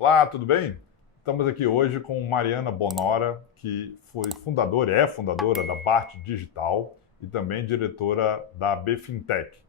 Olá, tudo bem? Estamos aqui hoje com Mariana Bonora, que foi fundadora, é fundadora da Bart Digital e também diretora da BFintech.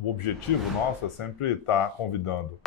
O objetivo nosso é sempre estar convidando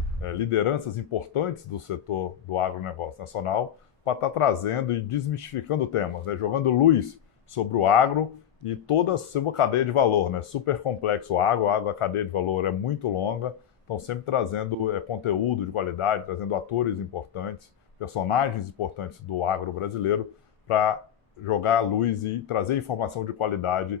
lideranças importantes do setor do agronegócio nacional para estar trazendo e desmistificando temas, né? Jogando luz sobre o agro e toda a sua cadeia de valor, né? Super complexo o agro, a cadeia de valor é muito longa. Estão sempre trazendo conteúdo de qualidade, trazendo atores importantes, personagens importantes do agro brasileiro para jogar a luz e trazer informação de qualidade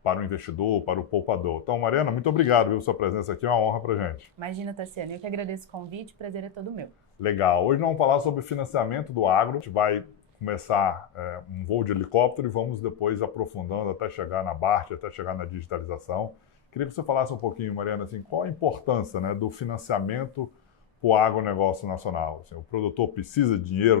para o investidor, para o poupador. Então, Mariana, muito obrigado pela sua presença aqui, é uma honra para a gente. Imagina, Tassiano, eu que agradeço o convite, o prazer é todo meu. Legal. Hoje nós vamos falar sobre financiamento do agro. A gente vai começar um voo de helicóptero e vamos depois aprofundando até chegar na Bart, até chegar na digitalização. Queria que você falasse um pouquinho, Mariana, assim, qual a importância, né, do financiamento para o agronegócio nacional? Assim, o produtor precisa de dinheiro,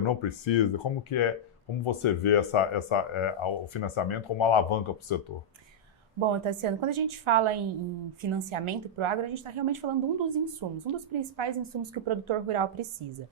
não precisa? Como você vê o financiamento como uma alavanca para o setor? Bom, Tassiano, quando a gente fala em financiamento para o agro, a gente está realmente falando de um dos insumos, um dos principais insumos que o produtor rural precisa.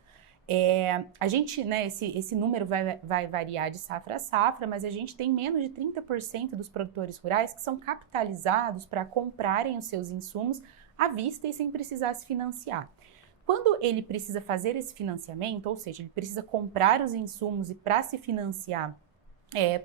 A gente, né, esse número vai variar de safra a safra, mas a gente tem menos de 30% dos produtores rurais que são capitalizados para comprarem os seus insumos à vista e sem precisar se financiar. Quando ele precisa fazer esse financiamento, ou seja, ele precisa comprar os insumos e para se financiar,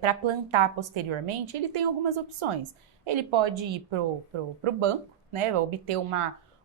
para plantar posteriormente, ele tem algumas opções. Ele pode ir pro banco, né, obter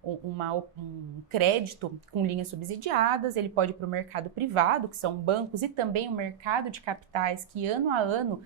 um crédito com linhas subsidiadas, ele pode ir para o mercado privado, que são bancos, e também o mercado de capitais, que ano a ano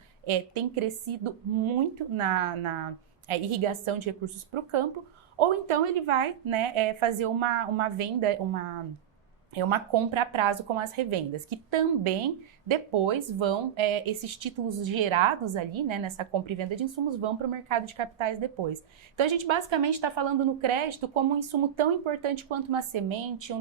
tem crescido muito na irrigação de recursos para o campo, ou então ele vai, né, fazer uma venda, uma compra a prazo com as revendas, que também depois vão, esses títulos gerados ali, né, nessa compra e venda de insumos, vão para o mercado de capitais depois. Então a gente basicamente está falando no crédito como um insumo tão importante quanto uma semente, um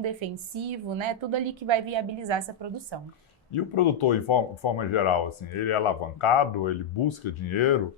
defensivo, né, tudo ali que vai viabilizar essa produção. E o produtor, de forma geral, assim, ele é alavancado, ele busca dinheiro,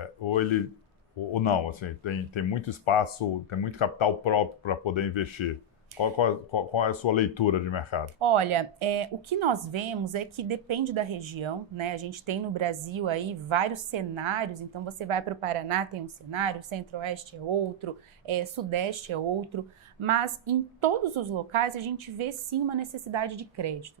ou não, assim, tem muito espaço, tem muito capital próprio para poder investir? Qual é a sua leitura de mercado? Olha, o que nós vemos é que depende da região, né? A gente tem no Brasil aí vários cenários, então você vai para o Paraná, tem um cenário, Centro-Oeste é outro, Sudeste é outro, mas em todos os locais a gente vê sim uma necessidade de crédito,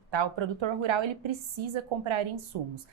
tá? O produtor rural, ele precisa comprar insumos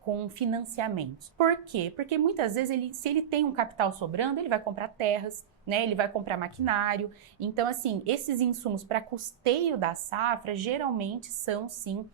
com financiamentos. Por quê? Porque muitas vezes, se ele tem um capital sobrando, ele vai comprar terras, né? Ele vai comprar maquinário. Então, assim, esses insumos para custeio da safra geralmente são, sim,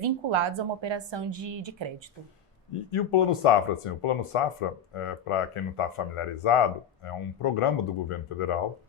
vinculados a uma operação de crédito. E o Plano Safra? Assim, o Plano Safra, para quem não está familiarizado, é um programa do governo federal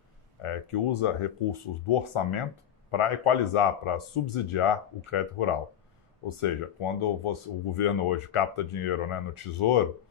que usa recursos do orçamento para equalizar, para subsidiar o crédito rural. Ou seja, quando o governo hoje capta dinheiro, né, no Tesouro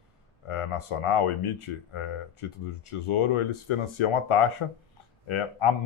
Nacional, emite títulos de tesouro, eles financiam a taxa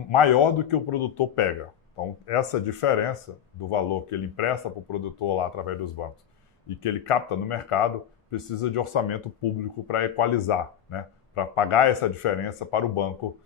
maior do que o produtor pega. Então, essa diferença do valor que ele empresta para o produtor lá através dos bancos e que ele capta no mercado, precisa de orçamento público para equalizar, né, para pagar essa diferença para o banco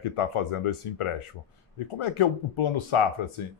que está fazendo esse empréstimo. E como é que é o Plano Safra? Assim,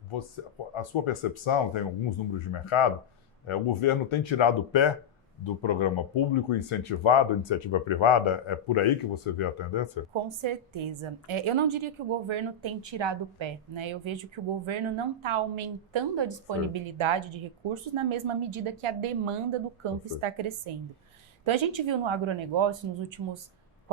a sua percepção, tem alguns números de mercado, o governo tem tirado o pé do programa público, incentivado a iniciativa privada? É por aí que você vê a tendência? Com certeza. Eu não diria que o governo tem tirado o pé, né? Eu vejo que o governo não está aumentando a disponibilidade de recursos na mesma medida que a demanda do campo está crescendo. Então a gente viu no agronegócio, nos últimos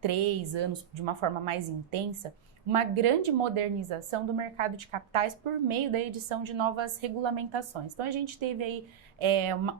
3 anos, de uma forma mais intensa, uma grande modernização do mercado de capitais por meio da edição de novas regulamentações. Então a gente teve aí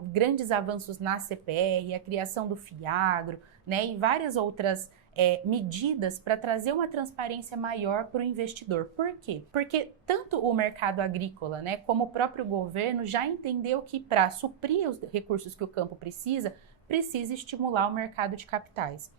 grandes avanços na CPR, a criação do FIAGRO, né, e várias outras medidas para trazer uma transparência maior para o investidor. Por quê? Porque tanto o mercado agrícola, né, como o próprio governo já entendeu que para suprir os recursos que o campo precisa estimular o mercado de capitais.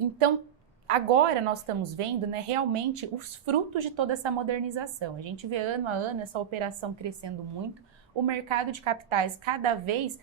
Então, agora nós estamos vendo, né, realmente os frutos de toda essa modernização. A gente vê ano a ano essa operação crescendo muito, o mercado de capitais cada vez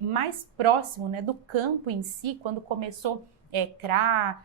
mais próximo, né, do campo em si. Quando começou CRA,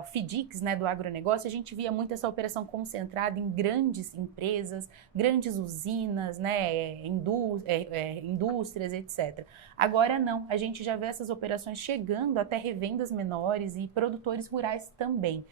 o FIDICS, né, do agronegócio, a gente via muito essa operação concentrada em grandes empresas, grandes usinas, né, indústrias, etc. Agora não, a gente já vê essas operações chegando até revendas menores e produtores rurais também.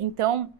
Então,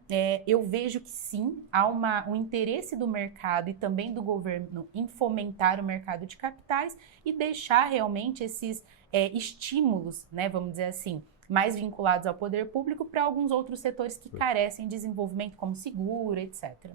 eu vejo que sim, há um interesse do mercado e também do governo em fomentar o mercado de capitais e deixar realmente esses estímulos, né, vamos dizer assim, mais vinculados ao poder público para alguns outros setores que carecem de desenvolvimento, como seguro, etc.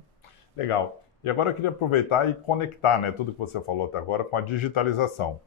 Legal. E agora eu queria aproveitar e conectar, né, tudo que você falou até agora com a digitalização.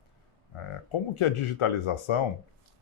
Como que a digitalização,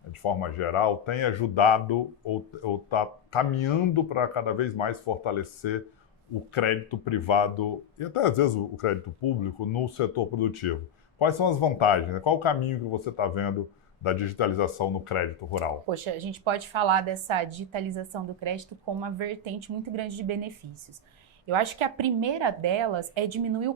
de forma geral, tem ajudado ou está caminhando para cada vez mais fortalecer o crédito privado e até às vezes o crédito público no setor produtivo? Quais são as vantagens? Né? Qual o caminho que você está vendo da digitalização no crédito rural? Poxa, a gente pode falar dessa digitalização do crédito com uma vertente muito grande de benefícios. Eu acho que a primeira delas é diminuir o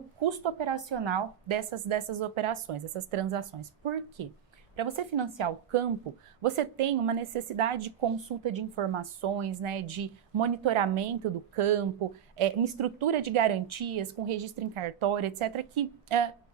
custo operacional dessas operações, dessas transações. Por quê? Para você financiar o campo, você tem uma necessidade de consulta de informações, né, de monitoramento do campo, uma estrutura de garantias com registro em cartório, etc., que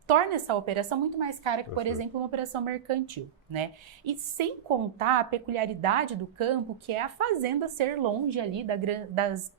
torna essa operação muito mais cara que, por exemplo, uma operação mercantil, né? E sem contar a peculiaridade do campo, que é a fazenda ser longe ali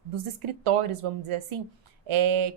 dos escritórios, vamos dizer assim,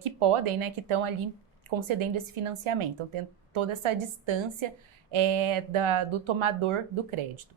que podem, né, que estão ali concedendo esse financiamento. Então, tem toda essa distância do tomador do crédito.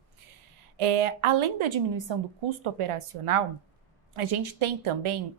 Além da diminuição do custo operacional, a gente tem também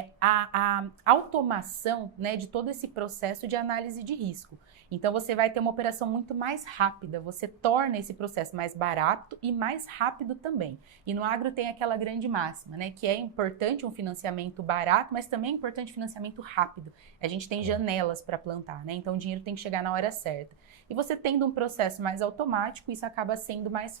a automação, né, de todo esse processo de análise de risco. Então, você vai ter uma operação muito mais rápida, você torna esse processo mais barato e mais rápido também. E no agro tem aquela grande máxima, né, que é importante um financiamento barato, mas também é importante financiamento rápido. A gente tem janelas para plantar, né, então o dinheiro tem que chegar na hora certa. E você tendo um processo mais automático, isso acaba sendo mais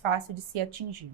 fácil de se atingir.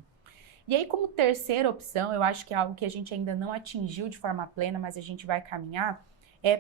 E aí, como terceira opção, eu acho que é algo que a gente ainda não atingiu de forma plena, mas a gente vai caminhar,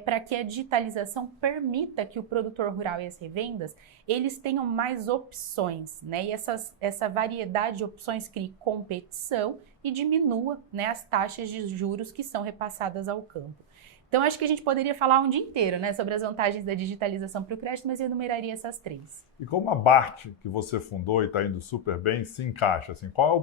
para que a digitalização permita que o produtor rural e as revendas, eles tenham mais opções, né? E essa variedade de opções crie competição e diminua, né, as taxas de juros que são repassadas ao campo. Então, acho que a gente poderia falar um dia inteiro, né, sobre as vantagens da digitalização para o crédito, mas eu enumeraria essas três. E como a BART, que você fundou e está indo super bem, se encaixa? Assim, qual é o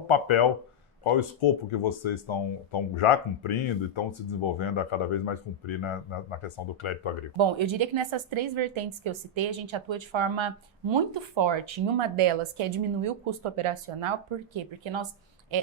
papel, qual é o escopo que vocês estão já cumprindo e estão se desenvolvendo a cada vez mais cumprir na questão do crédito agrícola? Bom, eu diria que nessas três vertentes que eu citei, a gente atua de forma muito forte em uma delas, que é diminuir o custo operacional. Por quê? Porque nós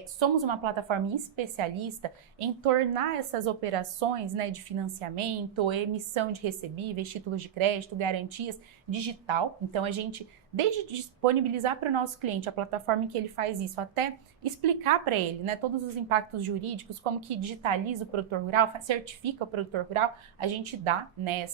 somos uma plataforma especialista em tornar essas operações, né, de financiamento, emissão de recebíveis, títulos de crédito, garantias, digital. Então, a gente, desde disponibilizar para o nosso cliente a plataforma em que ele faz isso, até explicar para ele, né, todos os impactos jurídicos, como que digitaliza o produtor rural, certifica o produtor rural, a gente dá, né,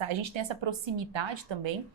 a gente tem essa proximidade também.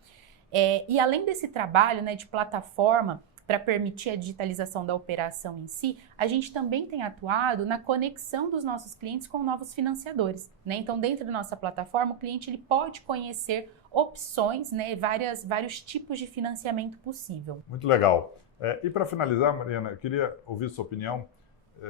E além desse trabalho, né, de plataforma, para permitir a digitalização da operação em si, a gente também tem atuado na conexão dos nossos clientes com novos financiadores, né? Então, dentro da nossa plataforma, o cliente ele pode conhecer opções, né, vários tipos de financiamento possível. Muito legal. E para finalizar, Mariana, eu queria ouvir sua opinião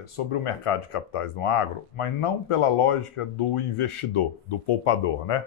sobre o mercado de capitais no agro, mas não pela lógica do investidor, do poupador, né?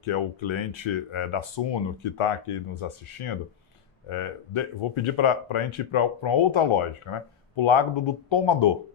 Que é o cliente da Suno, que está aqui nos assistindo. Vou pedir para a gente ir para uma outra lógica, né? Para o lado do tomador,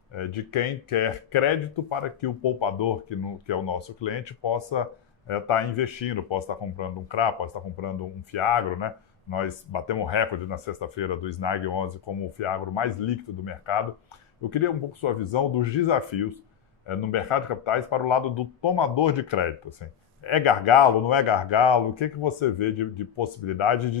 de quem quer crédito para que o poupador, que é o nosso cliente, possa estar investindo, possa estar comprando um CRA, possa estar comprando um Fiagro, né? Nós batemos recorde na sexta-feira do SNAG 11 como o Fiagro mais líquido do mercado. Eu queria um pouco sua visão dos desafios no mercado de capitais para o lado do tomador de crédito, assim. É gargalo, não é gargalo? O que você vê de possibilidades e de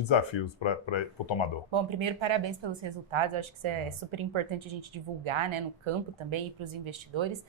desafios para o tomador? Bom, primeiro, parabéns pelos resultados. Eu acho que isso é super importante a gente divulgar, né, no campo também e para os investidores.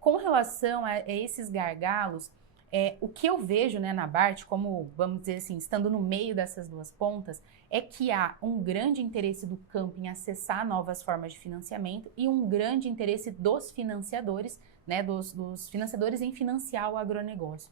Com relação a esses gargalos, o que eu vejo, né, na BART, como, vamos dizer assim, estando no meio dessas duas pontas, é que há um grande interesse do campo em acessar novas formas de financiamento e um grande interesse dos financiadores, né, dos financiadores em financiar o agronegócio.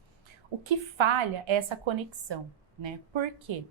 O que falha é essa conexão, né? Por quê?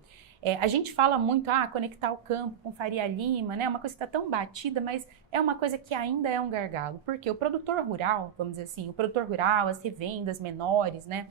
A gente fala muito, conectar o campo com Faria Lima, né? Uma coisa que está tão batida, mas é uma coisa que ainda é um gargalo. Porque o produtor rural, vamos dizer assim, o produtor rural, as revendas menores, né?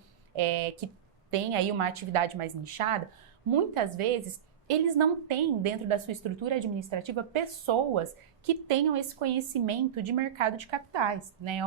Que tem aí uma atividade mais nichada, muitas vezes eles não têm dentro da sua estrutura administrativa pessoas que tenham esse conhecimento de mercado de capitais, né?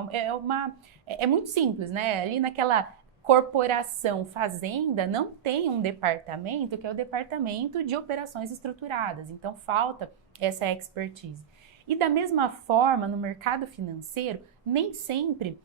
É muito simples, né? Ali naquela corporação fazenda não tem um departamento que é o departamento de operações estruturadas, então falta essa expertise. E da mesma forma, no mercado financeiro, nem sempre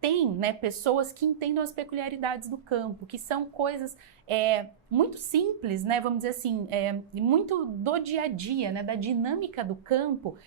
tem, né, pessoas que entendam as peculiaridades do campo, que são coisas muito simples, né, vamos dizer assim, muito do dia a dia, né, da dinâmica do campo,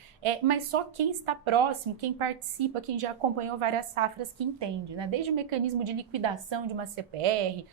mas só quem está próximo, quem participa, quem já acompanhou várias safras que entende, né, desde o mecanismo de liquidação de uma CPR,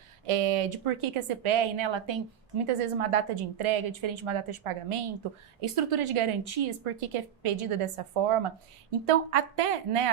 de por que a CPR, né, ela tem muitas vezes uma data de entrega diferente de uma data de pagamento, estrutura de garantias, por que é pedida dessa forma. Então, até, né,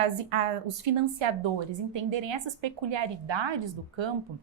os financiadores entenderem essas peculiaridades do campo,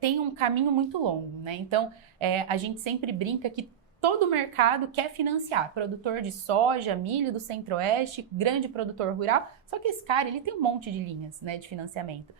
tem um caminho muito longo, né? Então, a gente sempre brinca que todo mercado quer financiar, produtor de soja, milho do Centro-Oeste, grande produtor rural, só que esse cara, ele tem um monte de linhas, né, de financiamento.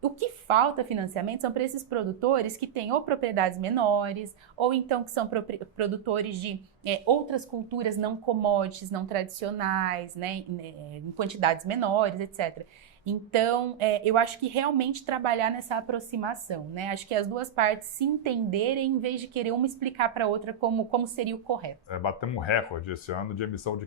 O que falta financiamento são para esses produtores que têm ou propriedades menores, ou então que são produtores de outras culturas não commodities, não tradicionais, né, em quantidades menores, etc. Então, eu acho que realmente trabalhar nessa aproximação, né? Acho que as duas partes se entenderem em vez de querer uma explicar para a outra como seria o correto. Batemos um recorde esse ano de emissão de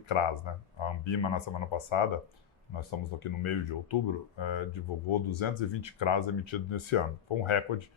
CRAs, né? A Anbima, na semana passada, nós estamos aqui no meio de outubro, divulgou 220 CRAs emitidos nesse ano. Foi um recorde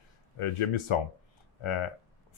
de emissão.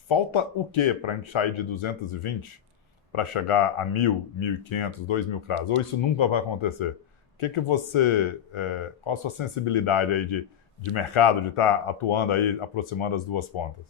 Falta o quê para a gente sair de 220 para chegar a 1.000, 1.500, 2.000 CRAs? Ou isso nunca vai acontecer? Qual a sua sensibilidade aí de mercado, de estar atuando aí, aproximando as duas pontas?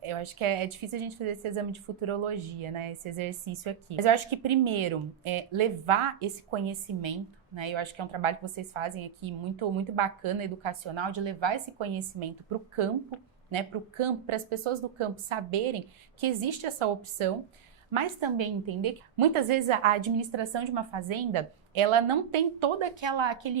Eu acho que é difícil a gente fazer esse exame de futurologia, né? Esse exercício aqui. Mas eu acho que, primeiro, levar esse conhecimento, né? Eu acho que é um trabalho que vocês fazem aqui muito, muito bacana, educacional, de levar esse conhecimento para o campo, né? Para o campo, para as pessoas do campo saberem que existe essa opção, mas também entender que muitas vezes a administração de uma fazenda, ela não tem todo aquele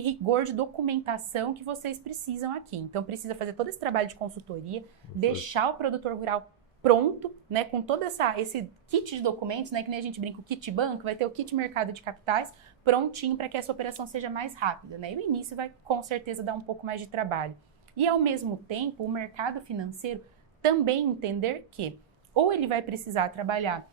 rigor de documentação que vocês precisam aqui. Então, precisa fazer todo esse trabalho de consultoria, deixar o produtor rural pronto, né, com todo esse kit de documentos, né, que nem a gente brinca, o kit banco, vai ter o kit mercado de capitais prontinho para que essa operação seja mais rápida, né? E o início vai, com certeza, dar um pouco mais de trabalho. E, ao mesmo tempo, o mercado financeiro também entender que ou ele vai precisar trabalhar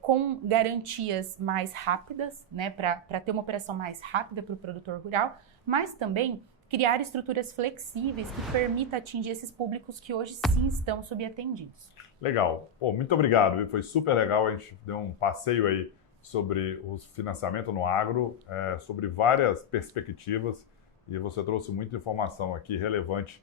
com garantias mais rápidas, né, para ter uma operação mais rápida para o produtor rural, mas também criar estruturas flexíveis que permitam atingir esses públicos que hoje sim estão subatendidos. Legal. Muito obrigado. Foi super legal. A gente deu um passeio aí sobre o financiamento no agro, sobre várias perspectivas, e você trouxe muita informação aqui relevante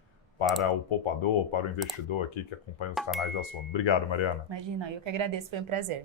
para o poupador, para o investidor aqui que acompanha os canais da Suno. Obrigado, Mariana. Imagina, eu que agradeço, foi um prazer.